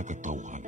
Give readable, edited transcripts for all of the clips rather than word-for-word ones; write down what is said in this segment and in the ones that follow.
kakatawhan.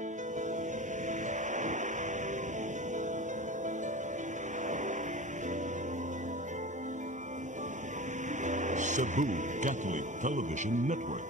Cebu Catholic Television Network.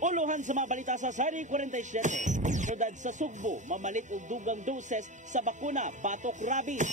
Uluhan sa mga balita sa Sari 47. Syudad sa Sugbo, mamalit og dugang doses sa bakuna batok rabies.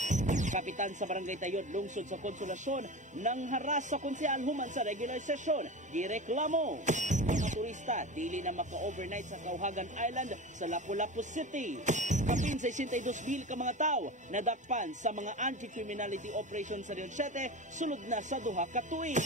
Kapitan sa Barangay Tayod, lungsod sa Konsolasyon, nang haras sa konsehal human sa regular session. Gireklamo. Mga turista, dili na maka-overnight sa Kauhagan Island sa Lapu-Lapu City. Kapin 62,000 ka mga tao nadakpan sa mga anti-criminality operation sa Region 7 sulod na sa duha ka tuig.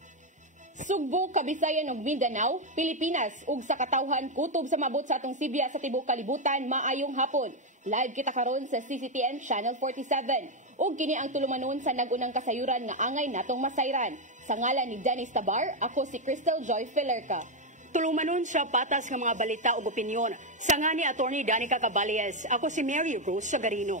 Sugbo, Kabisayan ug Mindanao, Pilipinas ug sa katawhan kutob sa mabot sa atong Sibya sa tibuok kalibutan maayong hapon. Live kita karon sa CCTN Channel 47. Ug kini ang tulumanon sa nagunang kasayuran nga angay natong masayran. Sa ngalan ni Dennis Tabar, ako si Crystal Joy Filerca. Tulumanon sa patas ng mga balita ug opinyon. Sa nga ni Attorney Danica Caballes, ako si Mary Rose Sagarino.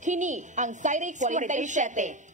Kini ang Sari 47.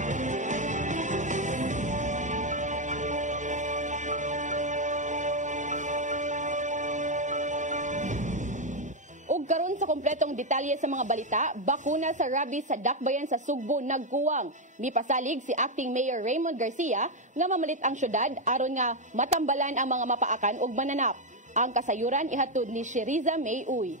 Karon sa kompletong detalye sa mga balita, bakuna sa rabies sa dakbayan sa Sugbo nagkuwang. Mipasalig si Acting Mayor Raymond Garcia nga mamalit ang syudad aron nga matambalan ang mga mapaakan ug mananap. Ang kasayuran ihatod ni Sheriza May Uy.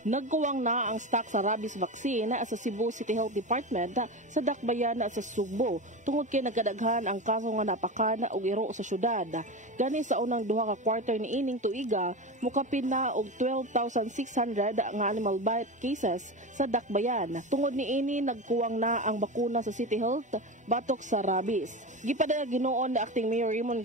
Nagkuwang na ang stock sa rabies vaccine sa Cebu City Health Department sa dakbayan sa Sugbo tungod kay nagkadaghan ang kaso nga napakan og iro sa syudad. Gani sa unang duha ka quarter ni ining tuiga, mukapin na og 12,600 nga animal bite cases sa dakbayan. Tungod ni ini nagkuwang na ang bakuna sa City Health batok sa rabies. Gipadala ginoon na Acting Mayor Raymond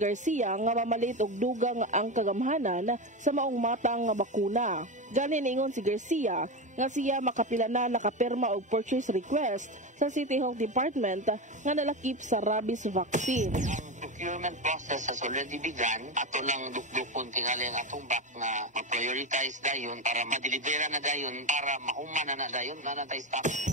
Garcia nga mamalit og dugang ang kagamhanan sa maong matang nga bakuna. Gani niingon si Garcia nga siya makapila na nakapirma og purchase request sa City Health Department nga nalakip sa rabies vaccine. Ang procurement process has already begun. Ato lang dukdukon tingali ang atong back na ma-prioritize dayon para madelibera na dayon para mahuman na dayon na natay stock.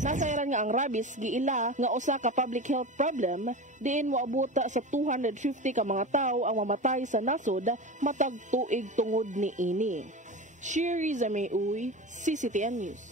Nasayran nga ang rabies giila nga usa ka public health problem diin moabuta sa 250 ka mga tawo ang mamatay sa nasod matag tuig tungod ni ini. Sheriza May Uy, CCTN News.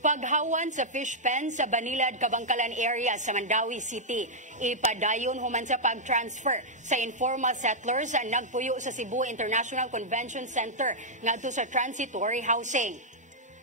Paghawan sa fish pen sa Banilad, Kabangkalan area sa Mandawi City. Ipadayon human sa pag-transfer sa informal settlers ang nagpuyo sa Cebu International Convention Center ngadto sa transitory housing.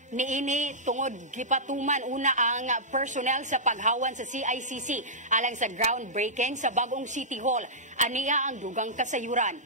Niini tungod gipatuman una ang personnel sa paghawan sa CICC alang sa groundbreaking sa bagong City Hall. Aniya ang dugang kasayuran.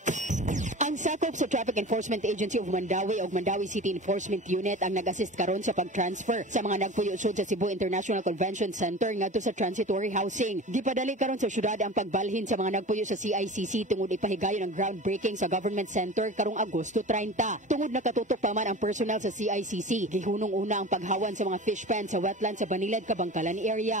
Ang sakop sa Traffic Enforcement Agency of Mandawi o Mandawi City Enforcement Unit ang nag-assist karon sa pag-transfer sa mga nagpuyusod sa Cebu International Convention Center ngadto sa transitory housing. Gipadali karon sa syudad ang pagbalhin sa mga nagpuyo sa CICC tungod ipahigayon ang groundbreaking sa Government Center karong Agosto 30. Tungod nakatutok pa man ang personnel sa CICC, gihunong una ang paghawan sa mga fish pen sa wetland sa Banilad, Kabangkalan area.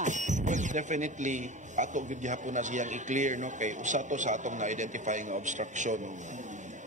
Definitely ato gid gihapon na siyang i-clear no kay usa to sa atong na-identify nga obstruction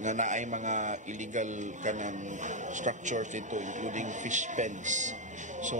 nga naay mga illegal kanang structures dito including fish pens. So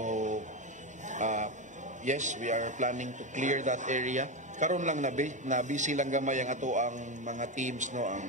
yes, we are planning to clear that area. Karon lang na busy lang gamay ang ato ang mga teams no ang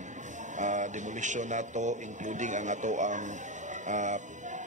demolition nato including ang ato ang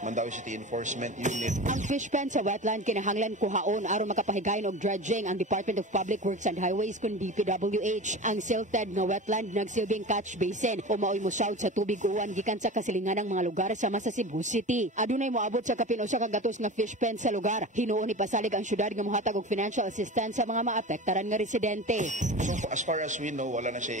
Mandawi City Enforcement Unit. Ang fish pen sa wetland kinahanglan kuhaon aron makapahigayon og dredging ang Department of Public Works and Highways kun DPWH. Ang silted nga wetland nagsilbing catch basin o maoy mosaud sa tubig uwan gikan sa kasilinganang mga lugar sama sa Cebu City. Adunay moabot sa kapin usa ka gatos nga fish pen sa lugar. Hinuon ipasalig ang syudad nga mohatag og financial assistance sa mga maapektaran nga residente. So as far as we know, wala na siya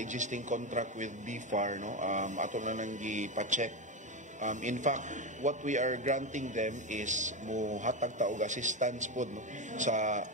existing contract with BFAR no. Ato na nang gipa-check. In fact, what we are granting them is muhatag ta og assistance pod no, sa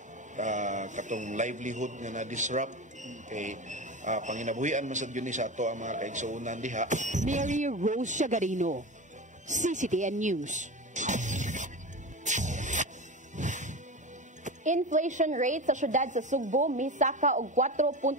katong livelihood nga na-disrupt. Okay. panginabuhian man sad gyud ni sa ato ang mga kaigsuonan diha. Mary Rose Chagarino, CCTN News. Inflation rate sa syudad sa Sugbo misaka og 4.4%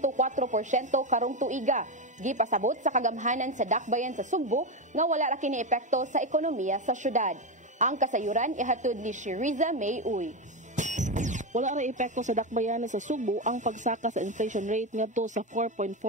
karong tuiga. Gipasabot sa kagamhanan sa dakbayan sa Sugbo nga wala ra kini epekto sa ekonomiya sa syudad. Ang kasayuran ihatod ni Shiriza May Uy. Wala ra epekto sa dakbayan sa Sugbo ang pagsaka sa inflation rate ngadto sa 4.4%.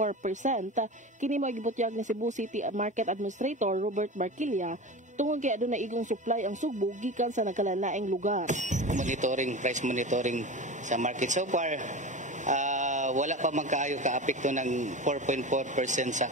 Kini magibutyag ni Cebu City Market Administrator Robert Barquilla tungod kay aduna igong supply ang Sugbo gikan sa nagkalalaing lugar. Price monitoring sa market so far, wala pa magkaayo ka-apekto ng 4.4% sa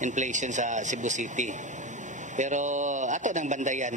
inflation sa Cebu City. Pero ato nang bandayan.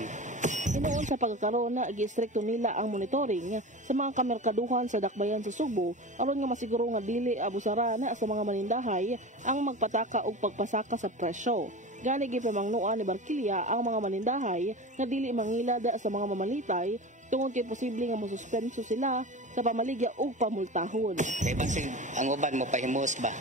Inoon sa pagkakaroon na gi-istrikto nila ang monitoring sa mga kamerkaduhan sa dakbayan sa Sugbo aron nga masiguro nga dili abusara na sa mga manindahay ang magpataka og pagpasaka sa presyo. Gani gipamangnuan ni Barquilla ang mga manindahay nga dili mangilad sa mga mamalitay tungod kay posible nga masuspenso sila sa pamaligya ug pamultahon. Kay basig ang uban mo pahimos ba.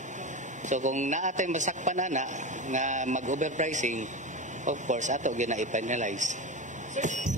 So kung naatay masakpan na nga mag-overpricing, of course ato gyud na i-penalize.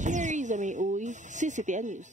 Shiriza May Uy, CCTN News.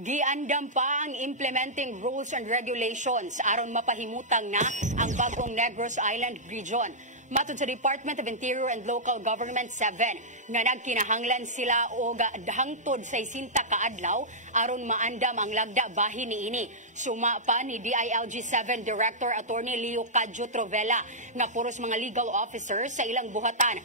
Giandam pa ang implementing rules and regulations aron mapahimutang na ang bagong Negros Island region. Matod sa Department of Interior and Local Government 7 nga nagkinahanglan sila og hangtod sa 60 ka adlaw aron maandam ang lagda bahin niini. Suma pa ni DILG 7 Director Attorney Leo Cadjo Trovela nga puros mga legal officers sa ilang buhatan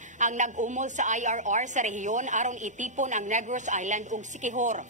ang nag-umol sa IRR sa rehiyon aron itipon ang Negros Island ug Siquijor.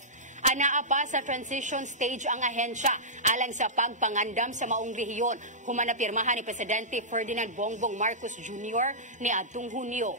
Anaa pa sa transition stage ang ahensya alang sa pagpangandam sa maong rehiyon. Human na pirmahan ni Presidente Ferdinand Bongbong Marcos Jr. ni adtong Hunyo.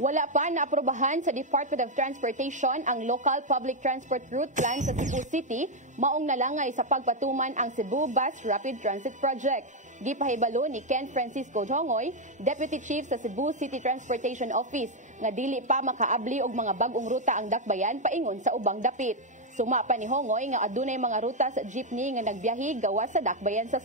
Wala pa naaprobahan sa Department of Transportation ang Local Public Transport Route Plan sa Cebu City, maong nalangay sa pagpatuman ang Cebu Bus Rapid Transit Project. Gipahibalo ni Ken Francisco Hongoy, Deputy Chief sa Cebu City Transportation Office, nga dili pa makaabli og mga bag-ong ruta ang dakbayan paingon sa ubang dapit. Suma pa ni Hongoy nga adunay mga ruta sa jeepney nga nagbiyahe gawas sa dakbayan sa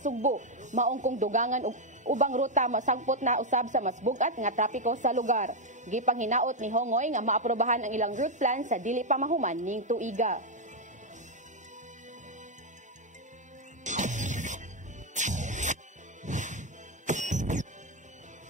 Sugbo. Maong kung dugangan og ubang ruta masangpot na usab sa mas bugat nga trapiko sa lugar. Gipanghinaot ni Hongoy nga maaprobahan ang ilang route plan sa dili pa mahuman ning tuiga.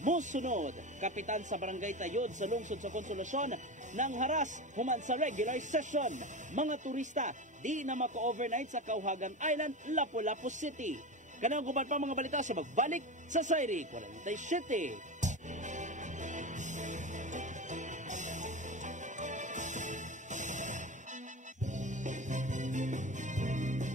Musunod, kapitan sa Barangay Tayod sa lungsod sa Konsolasyon nang haras human sa regular session. Mga turista di na maka-overnight sa Kauhagan Island, Lapu-Lapu City. Kanang guban pa mga balita sa magbalik sa Sairi 47.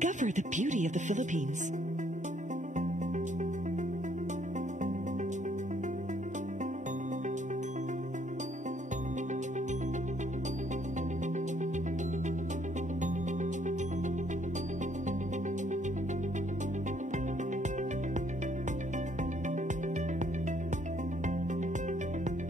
Discover the beauty of the Philippines.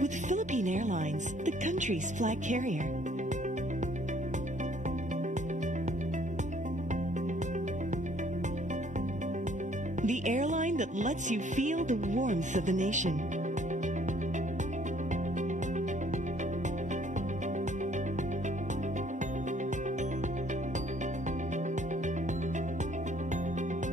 With Philippine Airlines, the country's flag carrier. The airline that lets you feel the warmth of the nation.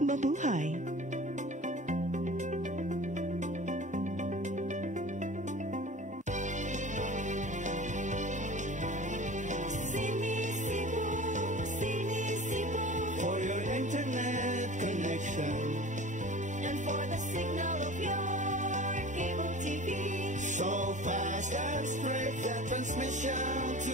Mabuhay!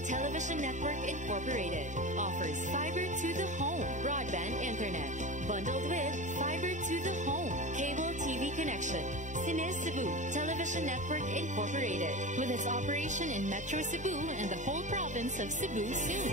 Television Network Incorporated offers fiber to the home broadband internet bundled with fiber to the home cable TV connection. Cine Cebu Television Network Incorporated with its operation in Metro Cebu and the whole province of Cebu soon.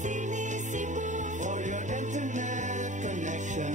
Cine Cebu for your internet connection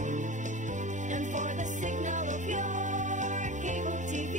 and for the signal of your cable TV.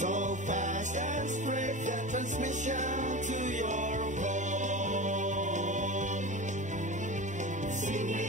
So fast and spread the transmission to your home. Cine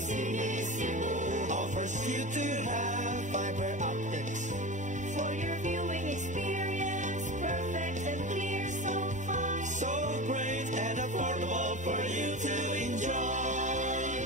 Cebu offers you to have fiber optics for your viewing experience, perfect and clear, so fast, so great and affordable for you to enjoy.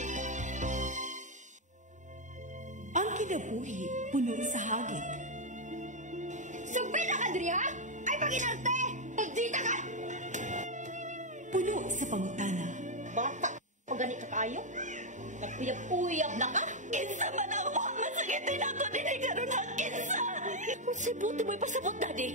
Ang kinabuhi puno sa hagit. Sumpita ka, Dria! Ay, paginarte! Pagdita ka! Puno sa pangutana. Bata, pag gani ka kayo? Nagpuyab-puyab na ka? Kinsa man ang mga sakitin ako din ay karoon ang kinsa! Kung si Buto mo'y pasabot, Daddy.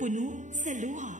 Puno sa luha.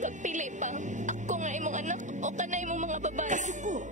Nagpili pa. Ako nga imong anak o kanay mong mga babae. Kasuko.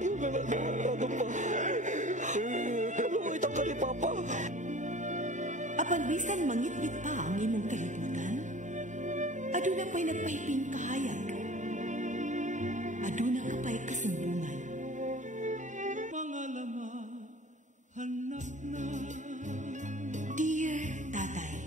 Yung ganang mga pa. Ano itang ka ni Papa? Apan bisan mangit-ngit pa ang imong kalibutan, aduna pa'y nagpahiping kahayag. Aduna ka pa'y kasumbungan. Mga lama, hanap na. Dear Tatay,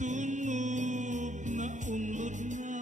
Tunog na unlod na.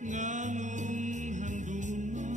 Nganong handungan na.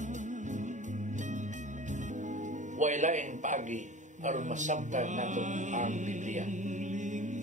Wailain pagi aron masabtan nato ang Biblia.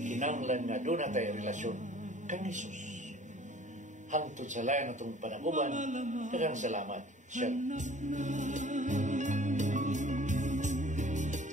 Kinahanglan nga doon na tayo relasyon kang Jesus. Hangtod sa layan natong panaguban, daghang salamat. Sir.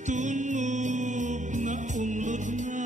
Tunog na unlod na.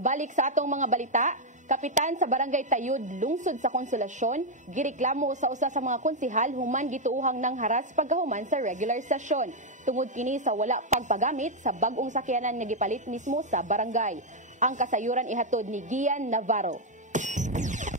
Balik sa atong mga balita, kapitan sa Barangay Tayud, lungsod sa Konsolasyon, gireklamo sa usa sa mga konsihal human gituuhang ng haras pagkahuman sa regular session. Tungod kini sa wala pagpagamit sa bag-ong sakyanan nga gipalit mismo sa barangay. Ang kasayuran ihatod ni Gian Navarro.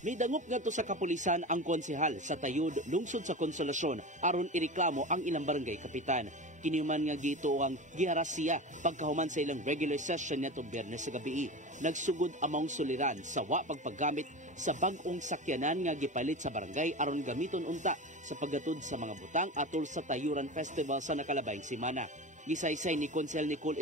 Midangop ngadto sa kapulisan ang konsehal sa Tayud, lungsod sa Konsolasyon aron ireklamo ang ilang barangay kapitan. Kiniuman nga gito ang giharas siya pagkahuman sa ilang regular session nitong Biyernes sa gabi. Nagsugod among suliran sa wa pagpagamit sa bag-ong sakyanan nga gipalit sa barangay aron gamiton unta sa paggatod sa mga butang atol sa Tayuran Festival sa nakalabayng semana. Gisaysay ni Konsel Nicole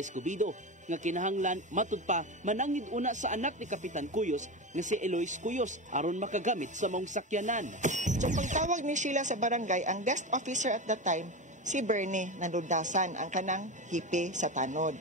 Escobido nga kinahanglan matud pa manangid una sa anak ni Kapitan Cuyos nga si Eloise Cuyos aron makagamit sa mong sakyanan. So pagtawag ni Sheila sa barangay, ang desk officer at that time si Bernie nandudasan ang kanang hipi sa tanod.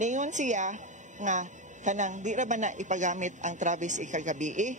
Ningon siya nga kanang di ra ba na ipagamit ang Travis ikagabi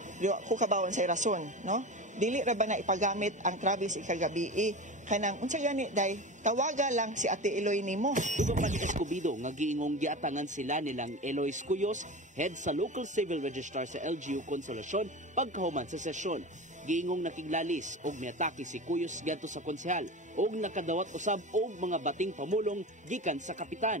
ko kabawon sa rason, no? Dili ra ba na ipagamit ang Travis ikagabi kanang unsa gani day tawaga lang si Ate Eloy nimo. Dugang pa ni Escobedo nga giingong giatangan sila nilang Eloy Cuyos, head sa local civil registrar sa LGU Consolacion pagkahuman sa sesyon. Giingong nakiglalis og niatake si Cuyos gadto sa konsehal og nakadawat usab og mga bating pamulong gikan sa kapitan.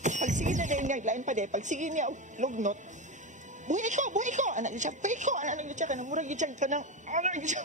Pagsige na day naglain pa day, pagsige niya og lugnot. Buhay ko, anak siya, anak siya, kanang murag siya, kanang, anak siya,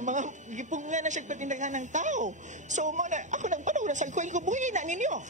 mga gipunga na siya katindagan ng tao. So, ako nang panahon sa kuhin ko, buhay na ninyo.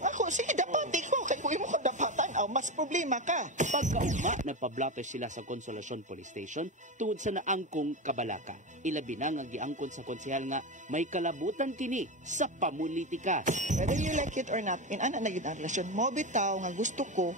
Ako, sige, dapati ko, kaya kuhin mo ko dapatan, mas problema ka. Pagkauma, nagpablato sila sa Consolacion Police Station tungod sa naangkong kabalaka. Ilabi na nga giangkon sa konsehal nga may kalabutan kini sa pamulitika. Whether you like it or not, in ana na gid ang relasyon mo bitaw nga gusto ko,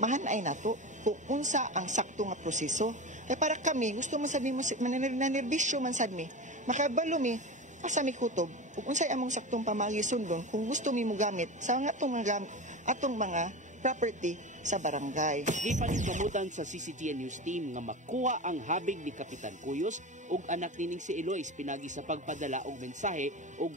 mahanay nato kung unsa ang sakto nga proseso. Kaya para kami, gusto man sabi mo, nanerbisyo man sad mi, makabalo mi, pasami kutob, kung unsay among saktong pamagisundon, kung gusto mi mo gamit sa atong mga property sa barangay. Gipangkamutan sa CCTN News Team nga makuha ang habig ni Kapitan Cuyos ug anak nining si Elois pinagi sa pagpadala og mensahe ug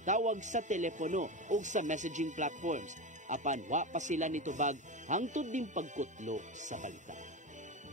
tawag sa telepono ug sa messaging platforms. Apan wa pa sila nitubag hangtod din pagkutlo sa balita.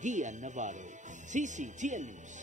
Gian Navarro, CCTN News.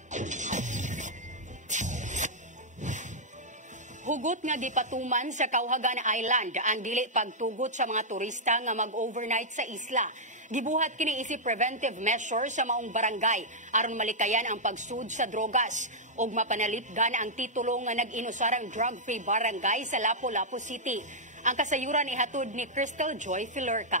Hugot nga gipatuman sa Kauhagan Island ang dili pagtugot sa mga turista nga mag-overnight sa isla. Gibuhat kini isip preventive measure sa maong barangay aron malikayan ang pagsud sa drogas ug mapanalipgan ang titulo nga nag-inusarang drug-free barangay sa Lapu-Lapu City. Ang kasayuran ihatod ni Crystal Joy Filorca.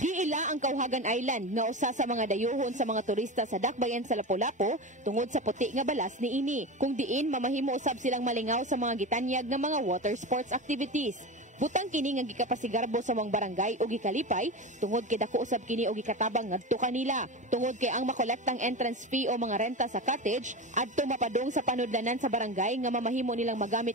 Giila ang Kauhagan Island nga usa sa mga dayuhon sa mga turista sa dakbayan sa Lapu-Lapu tungod sa puti nga balas niini. Kung diin mamahimo usab silang malingaw sa mga gitanyag nga mga water sports activities. Butang kini nga gikapasigarbo sa mga barangay o gikalipay tungod kay dako usab kini o gikatabang ngadto kanila. Tungod kay ang makolektang entrance fee o mga renta sa cottage adto mapadong sa panudlanan sa barangay nga mamahimo nilang magamit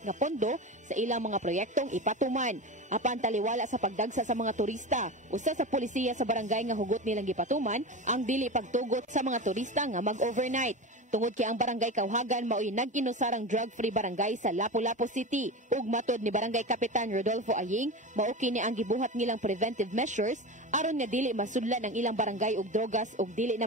nga pondo sa ilang mga proyektong ipatuman. Apan taliwala sa pagdagsa sa mga turista, usa sa pulisiya sa barangay nga hugot nilang gipatuman ang dili pagtugot sa mga turista nga mag-overnight. Tungod kay ang barangay Kauhagan mao'y nag-inusarang drug-free barangay sa Lapu-Lapu City. Ug matod ni barangay Kapitan Rodolfo Aying, mao kini ang gibuhat nilang preventive measures aron nga dili masudlan ang ilang barangay og drogas ug dili na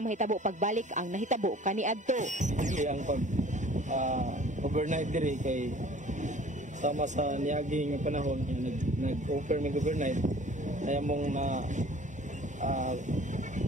mahitabo pagbalik ang nahitabo kaniadto. Ang pag overnight diri kay sama sa niagi nga panahon nag-offer mig overnight ay among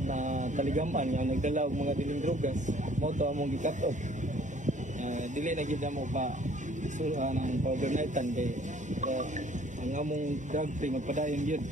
na taligaman nga nagdala og mga diling drogas mao to among gikat-off. Dili na gid mo pa nang overnightan kay ang among drug free magpadayon gyud.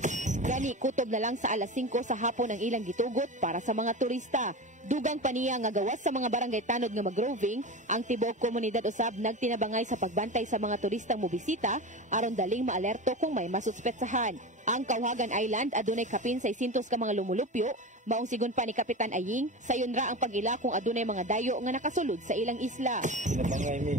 Gani kutob na lang sa alas 5 sa hapon ang ilang gitugot para sa mga turista. Dugang pa niya nga gawas sa mga barangay tanod nga mag-roving, ang tibok komunidad usab nagtinabangay sa pagbantay sa mga turistang mobisita aron daling maalerto kung may masuspetsahan. Ang Kauhagan Island adunay kapin 600 ka mga lumulupyo, maong sigon pa ni Kapitan Aying, sayon ra ang pag-ila kung adunay mga dayo nga nakasulod sa ilang isla. Tinabangay mi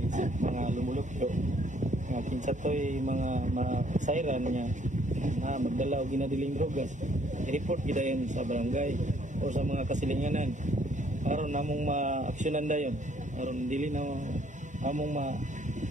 mga lumulupyo. Nga kinsa toy mga sayran niya magdala og ginadiling drogas. I-report gidayon sa barangay o sa mga kasilinganan aron namong maaksyonan dayon aron dili na among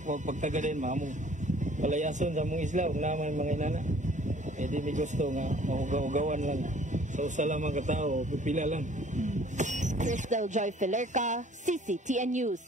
pagtagaden among palayason sa among isla ug naman mga inana di mi gusto nga mahugaw-ugawan lang sa usa lamang ka tawo pipila lang. Crystal Joy Filorca, CCTN News.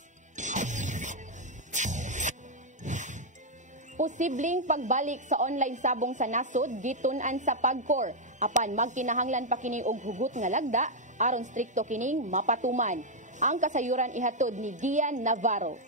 Posibleng pagbalik sa online sabong sa nasod gitun-an sa PAGCOR apan magkinahanglan pa kini og hugot nga lagda aron strikto kining mapatuman. Ang kasayuran ihatod ni Gian Navarro.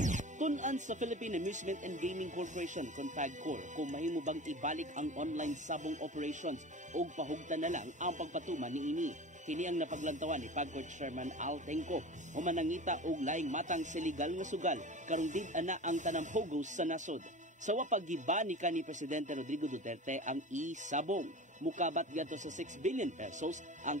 Tun-an sa Philippine Amusement and Gaming Corporation kung PAGCOR kung mahimo bang ibalik ang online sabong operations o pahugtan na lang ang pagpatuman niini. Kini ang napaglantawan ni PAGCOR Chairman Al Tengco o manangita og laing matang sa legal nga sugal karong did ana ang tanang hugos sa nasod. Sa wapagiba ni kanhi Presidente Rodrigo Duterte ang isabong. mukabat gadto sa 6 billion pesos ang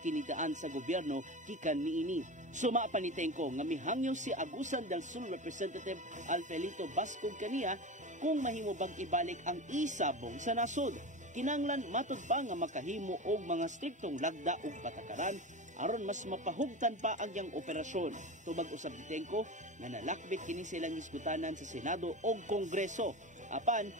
kinitaan sa gobyerno gikan niini. Suma pa ni Tengko nga mihangyo si Agusan del Sur Representative Alfelito Bascog kaniya kung mahimo bang ibalik ang isabong sa nasod. Kinanglan matud pa nga makahimo og mga striktong lagda ug patakaran aron mas mapahugtan pa ang yang operasyon. Tubag usab ni Tengko nga nalakbit kini silang diskutanan sa Senado o Kongreso. Apan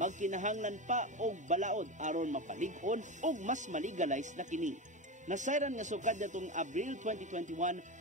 magkinahanglan pa og balaod aron mapalig-on og mas malegalize na kini. Nasayran nga sukad natong Abril 2021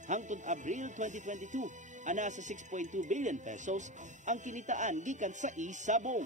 hangtod Abril 2022 ana sa 6.2 billion pesos ang kinitaan gikan sa isabong.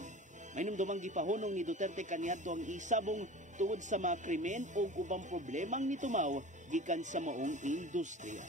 Mainumdumang gipahunong ni Duterte kaniadto ang isabong tungod sa mga krimen o ubang problemang nitumaw gikan sa maong industriya.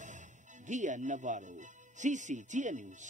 Gian Navarro, CCTN News.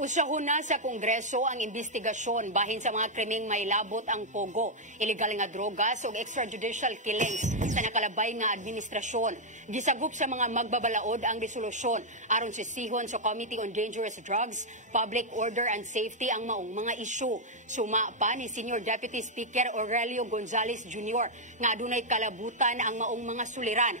Usahon na sa Kongreso ang investigasyon bahin sa mga krimeng may labot ang pogo, illegal nga drogas o extrajudicial killings sa nakalabay nga administrasyon. Gisagop sa mga magbabalaod ang resolusyon aron sisihon sa Committee on Dangerous Drugs, Public Order and Safety ang maong mga isyu. Suma pa ni Senior Deputy Speaker Aurelio Gonzales Jr. nga adunay kalabutan ang maong mga suliran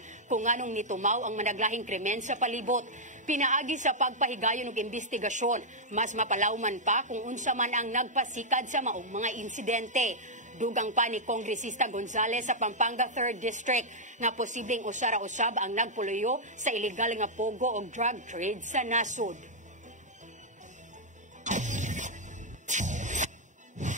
kung anong nitumaw ang managlahing krimen sa palibot. Pinaagi sa pagpahigayon ng investigasyon, mas mapalawman pa kung unsa man ang nagpasikad sa maong mga insidente. Dugang pa ni Kongresista Gonzales sa Pampanga 3rd District na posibleng usara-usab ang nagpuloyo sa illegal nga pogo o drug trade sa nasod.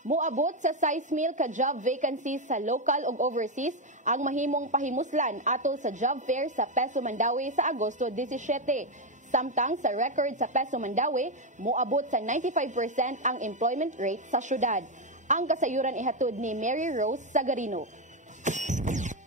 Moabot sa 6,000 ka job vacancies sa local ug overseas ang mahimong pahimuslan atol sa job fair sa Peso Mandawi sa Agosto 17. Samtang sa record sa Peso Mandawi, moabot sa 95% ang employment rate sa syudad. Ang kasayuran ihatod ni Mary Rose Sagarino.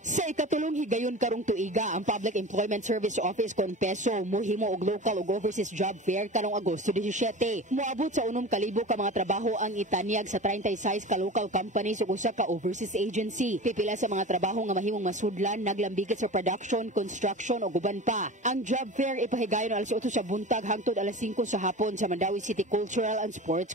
Sa ikatulong higayon karong tuiga, ang Public Employment Service Office kon Peso mohimo og local ug overseas job fair karong Agosto 17. Moabot sa 6,000 ka mga trabaho ang itanyag sa 36 ka local companies ug usa ka overseas agency. Pipila sa mga trabaho nga mahimong masudlan naglambigit sa production, construction ug uban pa. Ang job fair ipahigayon alas 8 sa buntag hangtod alas 5 sa hapon sa Mandawi City Cultural and Sports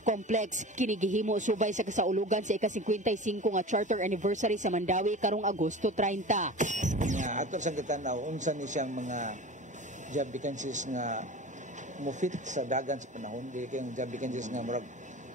Complex. Kini gihimo subay sa kasaulugan sa ika-55 nga charter anniversary sa Mandawi karong Agosto 30. Ato sa katanaw, unsa ni siyang mga job vacancies nga mo-fit sa dagan sa panahon. Di kayong job vacancies nga marag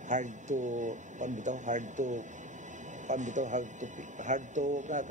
hard to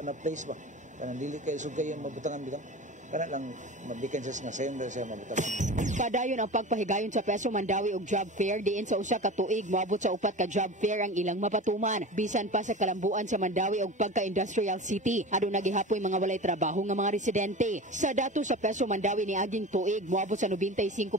na place ba. Kanang dili kayo sugayon mabutangan bitaw. Kana lang mabikanses nga sayon sa mabutangan. Padayon ang pagpahigayon sa Peso Mandawi og job fair diin sa usa ka tuig moabot sa 4 ka job fair ang ilang mapatuman. Bisan pa sa kalambuan sa Mandawi og pagka-industrial city, aduna gihapoy mga walay trabaho nga mga residente. Sa dato sa Peso Mandawi ni aging tuig moabot sa 95%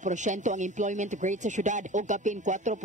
ang employment rate sa syudad ug kapin 4%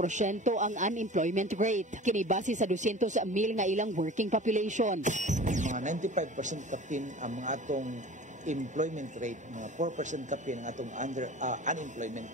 ang unemployment rate. Kini base sa 200,000 nga ilang working population. Mga 95% kapin ang mga atong employment rate, mga 4% kapin ang atong unemployment.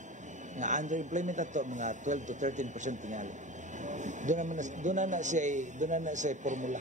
Nga underemployment ato mga 12 to 13% tingali. Doon na sa formula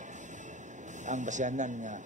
ang basyanan nga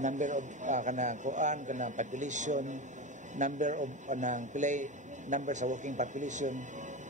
number of kanang population, number of number sa working population,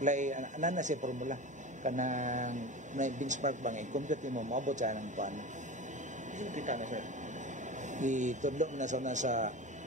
play na sa formula kanang na benchmark bang i-compute mo maabot sa anang paano. Kita na sir. Itudlo na sa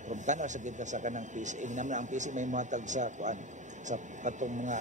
rumtana sa kita sa kanang PCA naman ang PCA may matag sa kuan sa katong mga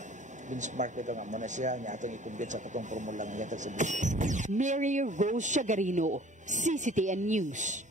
benchmark ito nga muna siya nga atong i-compute sa katong formula nga yatag sa Mary Rose Sagarino, CCTN News.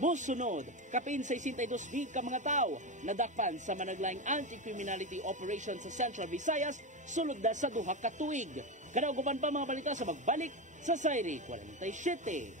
Mosunod, kapin 62,000 ka mga tao nadakpan sa managlaing anti-criminality operation sa Central Visayas sulod na sa duha ka tuig. Kanaugupan pa mga balita sa magbalik sa Sairi 47.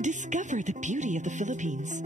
Discover the beauty of the Philippines.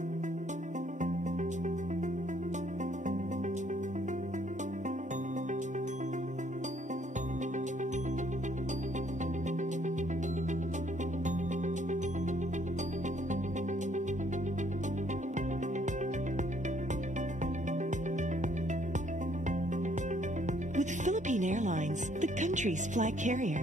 With Philippine Airlines, the country's flag carrier.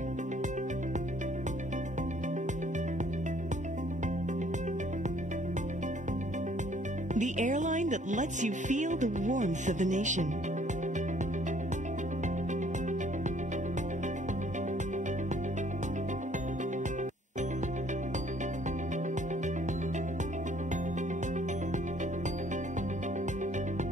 the airline that lets you feel the warmth of the nation.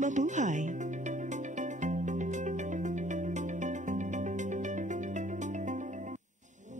Mabuhay!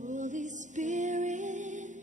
Holy Spirit,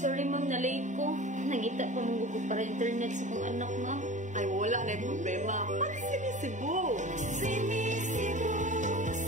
Sorry ma'am, na-late ko. Nagita pa mong gusto para internet sa kong anak ma'am. Ay, wala na yung problema. Sinisibo! Sinisibo,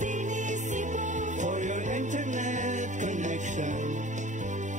Sinisibo. For your internet connection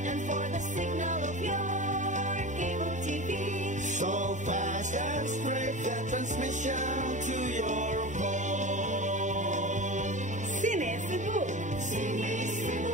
And for the signal of your cable TV. so fast and straight the transmission to your phone. Sinisibo! Sinisibo,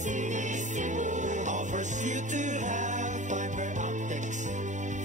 Sinisibo offers you to have fiber optics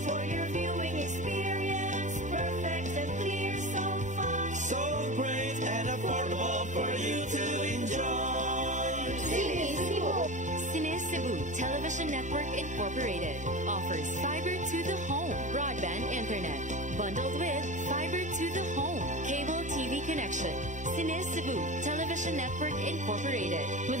For your viewing experience, perfect and clear, so fast. so great and affordable for you to enjoy. Sinisibo! Cine Cebu Television Network Incorporated offers fiber to the home broadband internet bundled with fiber to the home cable TV connection. Cine Cebu Television Network Incorporated with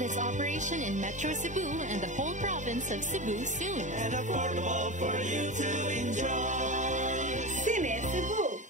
its operation in Metro Cebu and the whole province of Cebu soon. And affordable for you to enjoy. Sinisibo!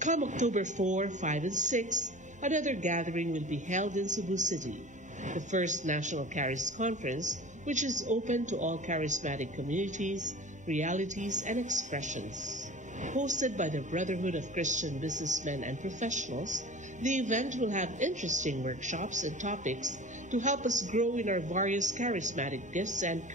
Come October 4, 5, and 6, another gathering will be held in Cebu City, the first National Charis Conference, which is open to all charismatic communities, realities, and expressions. Hosted by the Brotherhood of Christian Businessmen and Professionals, the event will have interesting workshops and topics to help us grow in our various charismatic gifts and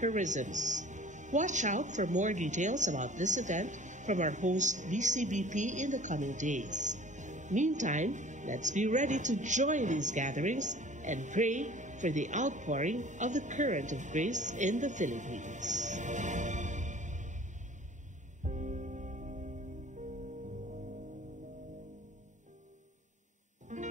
charisms. Watch out for more details about this event from our host VCBP in the coming days. Meantime, let's be ready to join these gatherings and pray for the outpouring of the current of grace in the Philippines.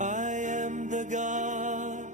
I am the God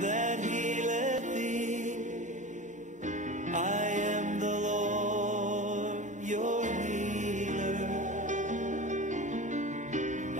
that healeth thee. I am the Lord, your healer.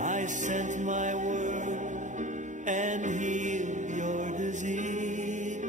I sent my word and healed your disease.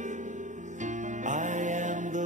I am the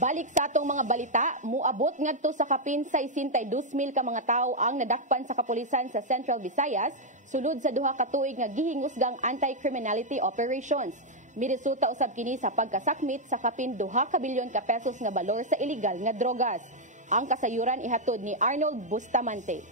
Balik sa atong mga balita, muabot ngadto sa kapin 62,000 ka mga tawo ang nadakpan sa kapulisan sa Central Visayas sulod sa duha ka tuig nga gihingusgang anti-criminality operations. Miresulta usab kini sa pagkasakmit sa kapin 2 ka bilyon ka pesos nga balor sa illegal nga drogas. Ang kasayuran ihatod ni Arnold Bustamante.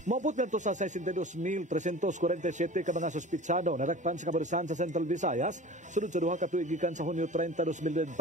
Maabot ngadto sa 62,347 ka mga suspitsado na nadakpan sa kapulisan sa Central Visayas sunod sa duha ka tuig gikan sa Hunyo 30, 2022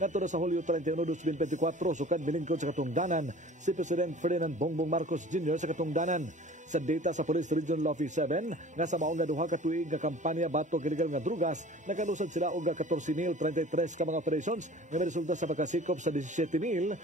ngadto sa Hulyo 31, 2024 sukad milingkod sa katungdanan si President Ferdinand Bongbong Marcos Jr. sa katungdanan. Sa data sa Police Regional Office 7 nga sa maong nga duha ka tuig nga kampanya batok illegal nga drugas nakalusad sila og 14,033 ka mga operations nga resulta sa pagkasikop sa 17,059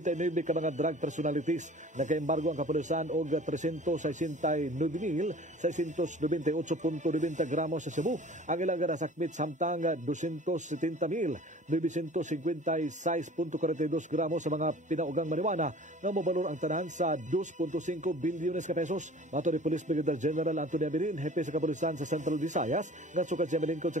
ka mga drug personalities. Nagkaembargo ang kapulisan og 369,698.90 gramos sa Cebu. Ang ilang nasakmit samtang 270,956.42 gramos sa mga pinaugang marijuana nga mobalor ang tanan sa 2.5 bilyones ka pesos. Nato ni Police Brigadier General Antonio Abirin, hepe sa kapulisan sa Central Visayas, nga sukad siya milingkod sa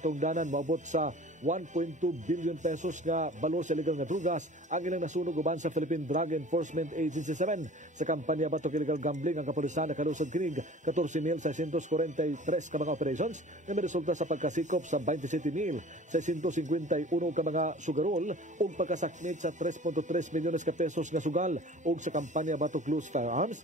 katungdanan moabot sa 1.2 billion pesos nga balor sa illegal nga drugas ang ilang nasunog uban sa Philippine Drug Enforcement Agency 7. Sa kampanya batok illegal gambling ang kapulisan nakalusod kinig 14,643 ka mga operations na may resulta sa pagkasikop sa 27,651 ka mga sugarol ug pagkasakmit sa 3.3 milyones ka pesos nga sugal. Ug sa kampanya batok loose firearms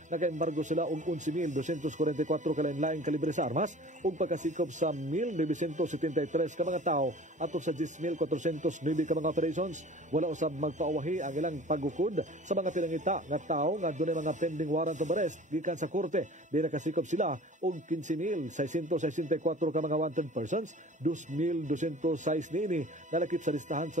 naka-embargo sila og 11,244 ka lain-laing kalibre sa armas ug pagkasikop sa 1,973 ka mga tao atol sa 10,409 ka mga operations. Wala usab magpauwahi ang ilang pagukod sa mga pinangita nga tao nga dunay mga pending warrant of arrest gikan sa korte. Di nakasikop sila og 15,664 ka mga wanted persons, 2,206 niini nalakip sa listahan sa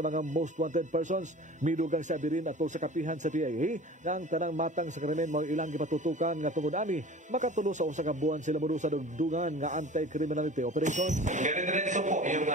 mga most wanted persons. Midugang sabi rin atol sa kapihan sa PIA nga ang tanang matang sa krimen mao ilang gipatutukan nga tungod ani makatulo sa usa ka buwan sila modusa dugdugan nga anti-criminality operation. Ganito po yung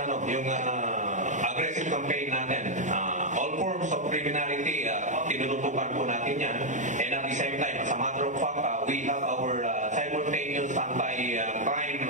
aggressive campaign natin. All forms of criminality, tinututukan po natin yan. And at the same time, as a matter of fact, we have our simultaneous anti-crime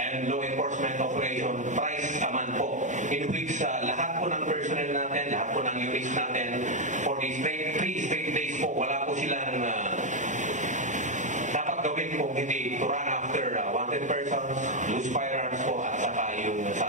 and law enforcement operation price naman po. In which lahat po ng personnel natin, lahat po ng units natin, for these 3 straight days po, wala po silang dapat gawin po hindi to run after wanted persons, loose firearms po, at saka yung sa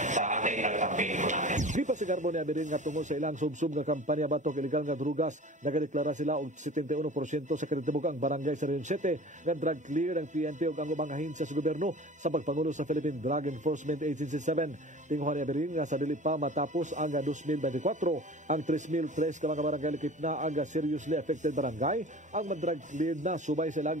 anti-drug campaign po natin. Di pa si Carbone Abirin nga tungod sa ilang sub-sub nga kampanya batok illegal nga drugas, nagadeklara sila og 71% sa katibuk ang barangay sa Region 7 nga drug clear ang PNP ug ang ubang ahensya sa gobyerno sa pagpangulo sa Philippine Drug Enforcement Agency 7. Tinguhan ni Abirin nga sa dili pa matapos ang 2024 ang 3,003 ka mga barangay likip na ang seriously affected barangay ang drug cleared na subay sa ilang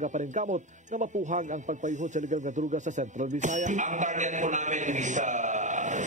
paningkamot nga mapuhang ang pagpayuhot sa illegal nga drugas sa Central Visayas. Ang target po namin is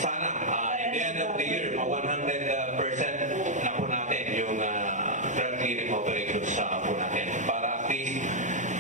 sana at the end of the year, 100% na po natin yung drug clearing operations po natin. Para at least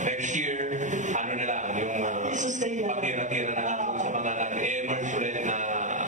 next year, ano na lang, yung patira-tira na lang sa mga nag-emerge ulit na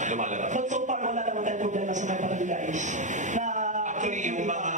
lumalabas. But so far, wala naman tayo problema sa mga barangay. Actually, yung mga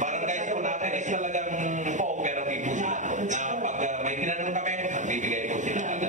barangay po natin is talagang cooperative po sila. Na pag may tinanong kami, bibigay po sila.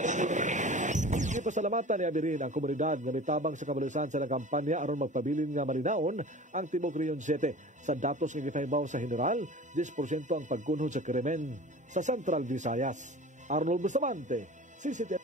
Pasalamatan ni Abirin ang komunidad nga nitabang sa kapulisan sa kampanya aron magpabilin nga marinaon ang Timog Region 7. Sa datos nga gipahibaw sa general, 10% ang pagkunhod sa krimen sa Central Visayas. Arnold Bustamante, CCTV.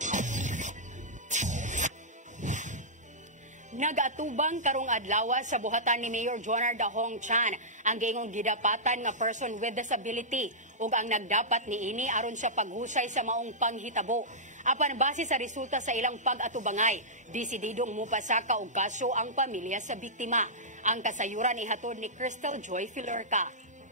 Nag-atubang karong adlaw sa buhatan ni Mayor Jonar Dahong Chan ang gingong gidapatan nga person with disability ug ang nagdapat niini aron sa paghusay sa maong panghitabo. Apan base sa resulta sa ilang pag-atubangay, desididong mupasaka og kaso ang pamilya sa biktima. Ang kasayuran ihatod ni Crystal Joy Filorca.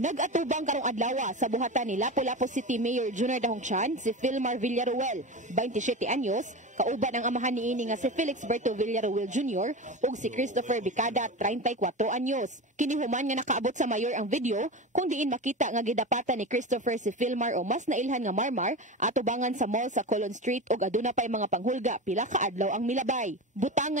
Nag-atubang karong adlaw sa buhatan ni Lapu-Lapu City Mayor Jonar Dahong Chan si Philmar Villaruel, 27 anyos, kauban ang amahan niini nga si Felix Berto Villaruel Jr. ug si Christopher Bicada, 34 anyos. Kinihuman nga nakaabot sa mayor ang video kung diin makita nga gidapatan ni Christopher si Philmar o mas nailhan nga marmar atubangan sa mall sa Colon Street ug aduna pay mga panghulga pila ka adlaw ang milabay. Butang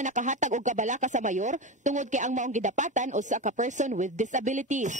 nga nakahatag og kabalaka sa mayor tungod kay ang maong gidapatan usa ka person with disabilities.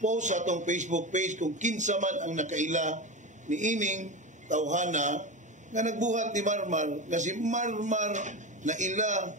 Post sa atong Facebook page kung kinsa man ang nakaila ni ining tawhana nga nagbuhat ni Marmar nga si Marmar na ila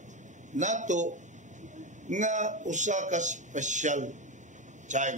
nato nga usa ka special child.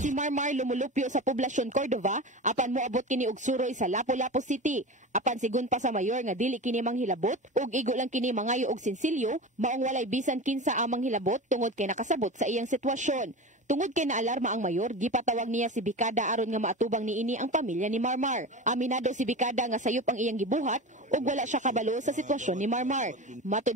Si Marmar lumulupyo sa poblasyon Cordova apan moabot kini og suroy sa Lapu-Lapu City. Apan sigun pa sa mayor nga dili kini manghilabot ug igo lang kini mangayo og sinsilyo, maong walay bisan kinsa amang hilabot tungod kay nakasabot sa iyang sitwasyon. Tungod kay naalarma ang mayor, gipatawag niya si Bikada aron nga maatubang niini ang pamilya ni Marmar. Aminado si Bikada nga sayop ang iyang gibuhat ug wala siya kabalo sa sitwasyon ni Marmar. Matud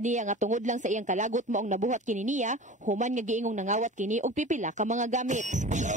niya nga tungod lang sa iyang kalagot maong nabuhat kini niya, human nga giingong nangawat kini og pipila ka mga gamit.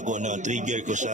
Ako na trigger ko sa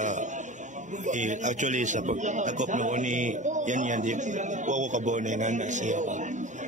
actually sa pagtakop noon ni yan di ko kabaw na nga siya.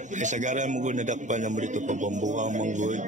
Sa garan mo gud nadakpan na mo dito pabambuang manggod.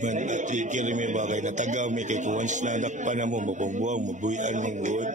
Man trigger mi bagay na tagaw mi kay once na dakpan na mo mabambuang mabuyan manggod.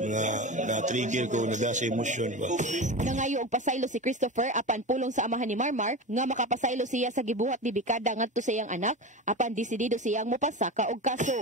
Na trigger ko na sa emosyon ba. Nangayo og pasaylo si Christopher apan pulong sa amahan ni Marmar nga makapasaylo siya sa gibuhat ni Bikada ngadto sa iyang anak apan desidido siyang mopasaka og kaso.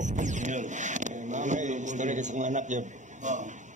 Mamay, istorya kasi ng anak yun.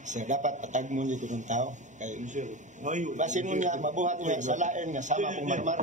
So, dapat patag mo dito ng tao. Basin mo niya, mabuhat niya sa lain nga sama kong Marmar.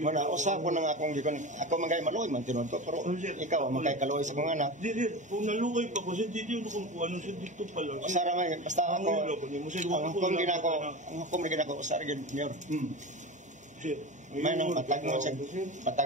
Muna, usa ko nang akong gikon. Ako magay maluoy, man tinon ko. Pero ikaw, magay kaluoy sa kong anak. Kung naluoy pa ko, hindi ko kung ano siya dito pala. Usara may, basta ako, ang kong ginako, usara gin, Mayor. May nang patag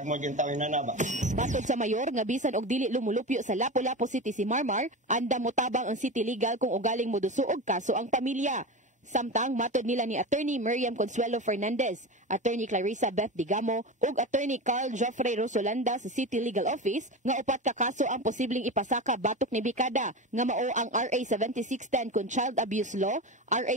mo gintawin na ba? Matod sa mayor nga bisan og dili lumulupyo sa Lapu-Lapu City si Marmar, anda motabang ang city legal kung ugaling moduso og kaso ang pamilya. Samtang matod nila ni Attorney Miriam Consuelo Fernandez, Attorney Clarissa Beth Digamo ug Attorney Carl Joffrey Rosolanda sa City Legal Office nga upat ka kaso ang posibleng ipasaka batok ni Bikada nga mao ang RA 7610 kun Child Abuse Law, RA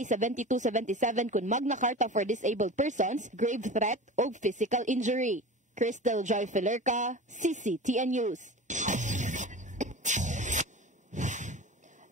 7277 kun Magna Carta for Disabled Persons, Grave Threat ug Physical Injury. Crystal Joy Filerca, CCTN News.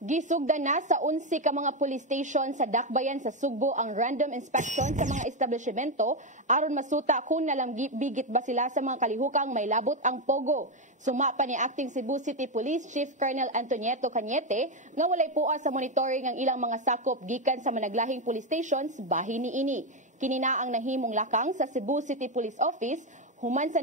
Gisugdan na sa 11 ka mga police station sa Dakbayan sa Sugbo ang random inspection sa mga establishmento aron masuta kung nalambigit ba sila sa mga kalihukang may labot ang pogo. Suma pa ni Acting Cebu City Police Chief Colonel Antonieto Cañete nga walay puas sa monitoring ang ilang mga sakop gikan sa managlahing police stations bahin niini. Kini na ang nahimong lakang sa Cebu City Police Office human sa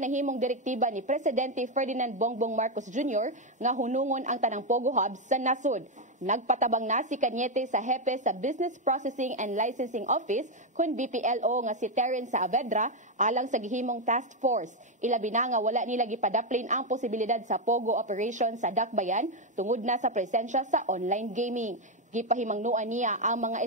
nahimong direktiba ni Presidente Ferdinand Bongbong Marcos Jr. nga hunungon ang tanang pogo hubs sa nasod. Nagpatabang na si Cañete sa hepe sa Business Processing and Licensing Office kun BPLO nga si Terence Saavedra alang sa gihimong task force. Ilabi na nga wala nila gipadaplin ang posibilidad sa pogo operation sa Dakbayan tungod na sa presensya sa online gaming. Gipahimangnuan niya ang mga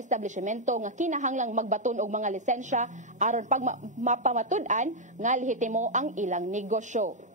establishmento nga kinahanglang magbaton og mga lisensya aron pag mapamatud-an nga lehitimo ang ilang negosyo.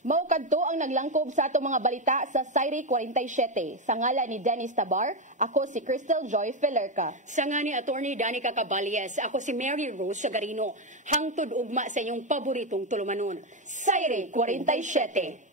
Mao kadto ang naglangkob sa atong mga balita sa Sayri 47. Sa ngalan ni Dennis Tabar, ako si Crystal Joy Filerca. Sa nga ni Attorney Danica Caballes, ako si Mary Rose Sagarino. Hangtod ugma sa inyong paboritong tulumanon. Sayri 47.